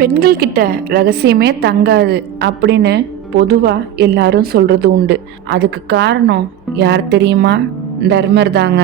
பெண்கள் கிட்ட ரகசியமே தங்காது அப்படின்னு பொதுவா எல்லாரும் சொல்றது உண்டு. அதுக்கு காரணம் யார் தெரியுமா? தர்மர் தாங்க.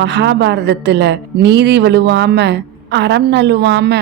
மகாபாரதத்துல நீதி வலுவாம அறம் நழுவாம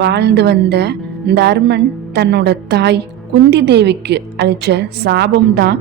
வாழ்ந்து வந்த தர்மன் தன்னோட தாய் குந்தி தேவிக்கு அளிச்ச சாபம் தான்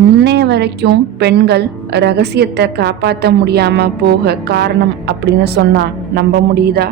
இன்னைய வரைக்கும் பெண்கள் ரகசியத்தை காப்பாற்ற முடியாம போக காரணம் அப்படின்னு சொன்னா நம்ப முடியுதா?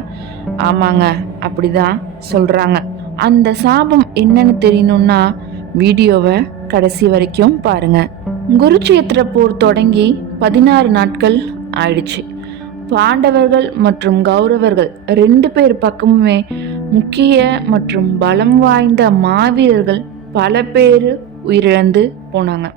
ஆமாங்க, அப்படிதான் சொல்றாங்க. அந்த சாபம் என்னன்னு தெரியணும்னா வீடியோவை கடைசி வரைக்கும் பாருங்க. குருட்சேத்திர போர் தொடங்கி 16 நாட்கள் ஆயிடுச்சு. பாண்டவர்கள் மற்றும் கௌரவர்கள் 2 பேர் பக்கமுமே முக்கிய மற்றும் பலம் வாய்ந்த மாவீரர்கள் பல பேர் உயிரிழந்து போனாங்க.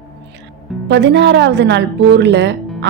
16வது நாள் போர்ல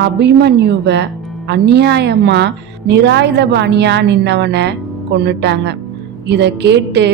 அபிமன்யுவை அநியாயமா நிராயுதபாணியா நின்னவனை கொன்னுட்டாங்க. இதை கேட்டு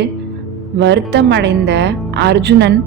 வருத்தம் அடைந்த அர்ஜுனன்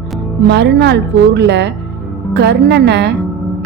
மறுநாள் போர்ல கர்ணனை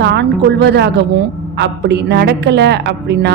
தான் கொள்வதாகவும் அப்படி நடக்கல அப்படின்னா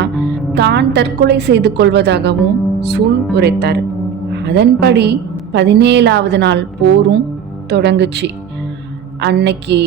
தான் தற்கொலை செய்து கொள்வதாகவும் சூள் உரைத்தார். அதன்படி 17வது நாள் போரும் தொடங்குச்சு. அன்னைக்கு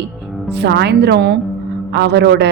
சாயந்தரம் அவரோட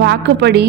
வாக்குப்படி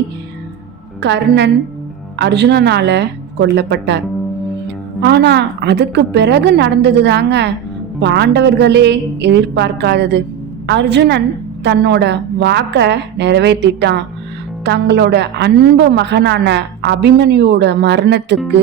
கர்ணன் அர்ஜுனனால கொல்லப்பட்டார். ஆனா அதுக்கு பிறகு நடந்தது தாங்க பாண்டவர்களே எதிர்பார்க்காதது. அர்ஜுனன் தன்னோட வாக்க நிறைவேற்றிட்டான். தங்களோட அன்பு மகனான அபிமன்யுவோட மரணத்துக்கு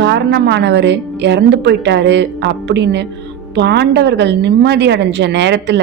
காரணமானவர் இறந்து போயிட்டாரு அப்படின்னு பாண்டவர்கள் நிம்மதி அடைஞ்ச நேரத்துல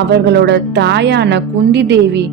அவர்களோட தாயான குந்தி தேவி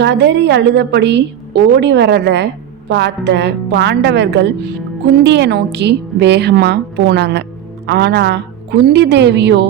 கதறி அழுதபடி ஓடி வரத பார்த்த பாண்டவர்கள் குந்திய நோக்கி வேகமா போனாங்க. ஆனா குந்தி தேவியோ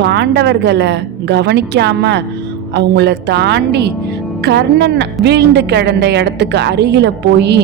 பாண்டவர்களை கவனிக்காம அவங்கள தாண்டி கர்ணன் வீழ்ந்து கிடந்த இடத்துக்கு அருகில போய்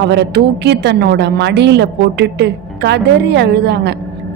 அவரை தூக்கி தன்னோட மடியில போட்டுட்டு கதறி அழுதாங்க.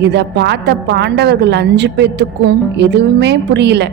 இத பார்த்த பாண்டவர்கள் 5 பேத்துக்கும் எதுவுமே புரியல.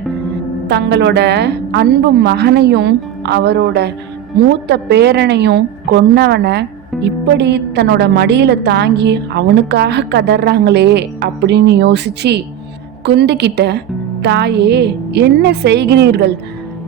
தங்களோட அன்பு மகனையும் அவரோட மூத்த பேரனையும் கொன்னவனை இப்படி தன்னோட மடியில தாங்கி அவனுக்காக கதறாங்களே அப்படின்னு யோசிச்சு குந்திக்கிட்ட, தாயே, என்ன செய்கிறீர்கள்?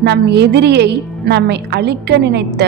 நம் எதிரியை நம்மை அழிக்க நினைத்த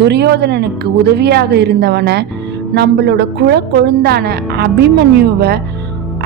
துரியோதனனுக்கு உதவியாக இருந்தவனை, நம்மளோட குழந்தான அபிமன்யுவை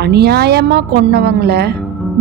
அநியாயமா கொன்னவங்கள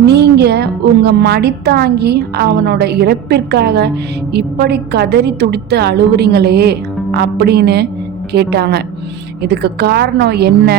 நீங்க உங்க மடி தாங்கி அவனோட இறப்பிற்காக இப்படி கதறி துடித்து அழுவுறீங்களே அப்படின்னு கேட்டாங்க. இதுக்கு காரணம் என்ன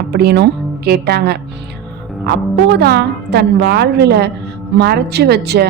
அப்படின்னும் கேட்டாங்க. அப்போதான் தன் வாழ்வில் மறைச்சு வச்ச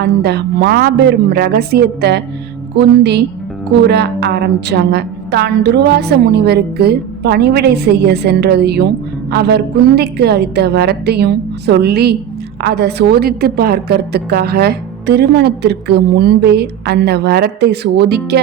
அந்த மாபெரும் ரகசியத்தை குந்தி கூற ஆரம்பிச்சாங்க. தான் துர்வாச முனிவருக்கு பணிவிடை செய்ய சென்றதையும் அவர் குந்திக்கு அளித்த வரத்தையும் சொல்லி அதை சோதித்து பார்க்கறதுக்காக திருமணத்திற்கு முன்பே அந்த வரத்தை சோதிக்க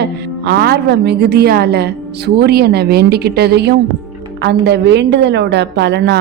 ஆர்வ மிகுதியால சூரியனை வேண்டிக்கிட்டதையும் அந்த வேண்டுதலோட பலனா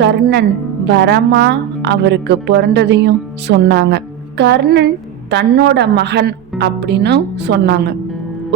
கர்ணன் வரமா அவருக்கு பிறந்ததையும் சொன்னாங்க. கர்ணன் தன்னோட மகன் அப்படின்னு சொன்னாங்க.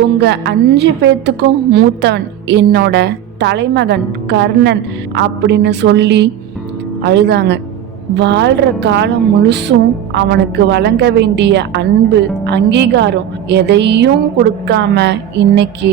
உங்க 5 பேத்துக்கும் மூத்தவன் என்னோட தலைமகன் கர்ணன் அப்படின்னு சொல்லி அழுதாங்க. வாழ்ற காலம் முழுசும் அவனுக்கு வழங்க வேண்டிய அன்பு அங்கீகாரம் எதையும் கொடுக்காம இன்னைக்கு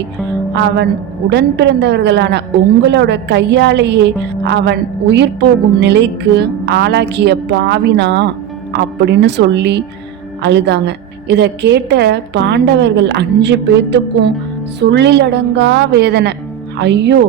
அவன் உடன் பிறந்தவர்களான உங்களோட கையாலேயே அவன் உயிர் போகும் நிலைக்கு ஆளாக்கிய பாவினா அப்படின்னு சொல்லி அழுதாங்க. இதை கேட்ட பாண்டவர்கள் 5 பேத்துக்கும் சொல்லிலடங்கா வேதனை. ஐயோ,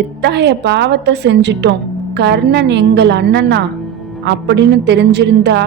எத்தகைய பாவத்தை செஞ்சிட்டோம். கர்ணன் எங்கள் அண்ணனா அப்படின்னு தெரிஞ்சிருந்தா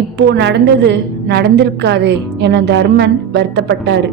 இப்போ நடந்தது நடந்திருக்காதே என தர்மன் வருத்தப்பட்டாரு.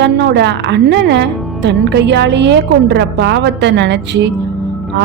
தன்னோட அண்ணனை தன் கையாலேயே கொன்ற பாவத்தை நினைச்சு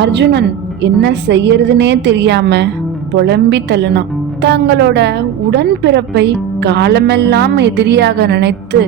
அர்ஜுனன் என்ன செய்யறதுனே தெரியாம புலம்பி தள்ளினான். தங்களோட உடன்பிறப்பை காலமெல்லாம் எதிரியாக நினைத்து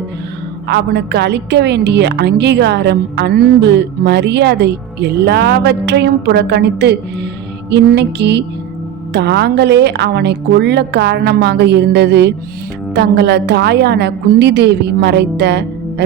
அவனுக்கு அளிக்க வேண்டிய அங்கீகாரம், அன்பு, மரியாதை எல்லாவற்றையும் புறக்கணித்து இன்னைக்கு தாங்களே அவனை கொல்ல காரணமாக இருந்தது தங்கள தாயான குந்தி தேவி மறைத்த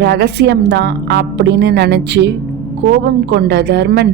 ரகசியம்தான் அப்படின்னு நினைச்சு கோபம் கொண்ட தர்மன்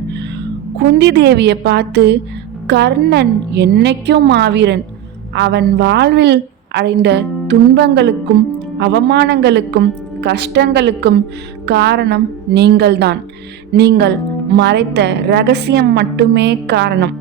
குந்தி தேவியை பார்த்து, கர்ணன் என்னைக்கும் மாவீரன், அவன் வாழ்வில் அடைந்த துன்பங்களுக்கும் அவமானங்களுக்கும் கஷ்டங்களுக்கும் காரணம் நீங்கள்தான். நீங்கள் மறைத்த ரகசியம் மட்டுமே காரணம்.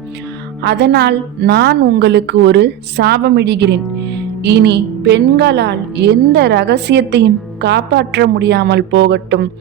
அதனால் நான் உங்களுக்கு ஒரு சாபமிடுகிறேன். இனி பெண்களால் எந்த ரகசியத்தையும் காப்பாற்ற முடியாமல் போகட்டும்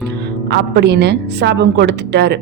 அப்படின்னு சாபம் கொடுத்துட்டாரு.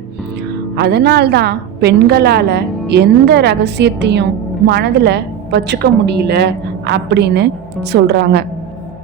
அதனால்தான் பெண்களால் எந்த ரகசியத்தையும் மனதில் வச்சுக்க முடியல அப்படின்னு சொல்கிறாங்க.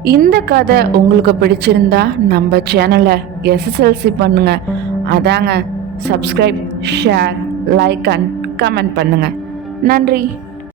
இந்த கதை உங்களுக்கு பிடிச்சிருந்தா நம்ம சேனலை எஸ்எஸ்எல்சி பண்ணுங்க. அதாங்க, subscribe, share, like and comment பண்ணுங்க. நன்றி.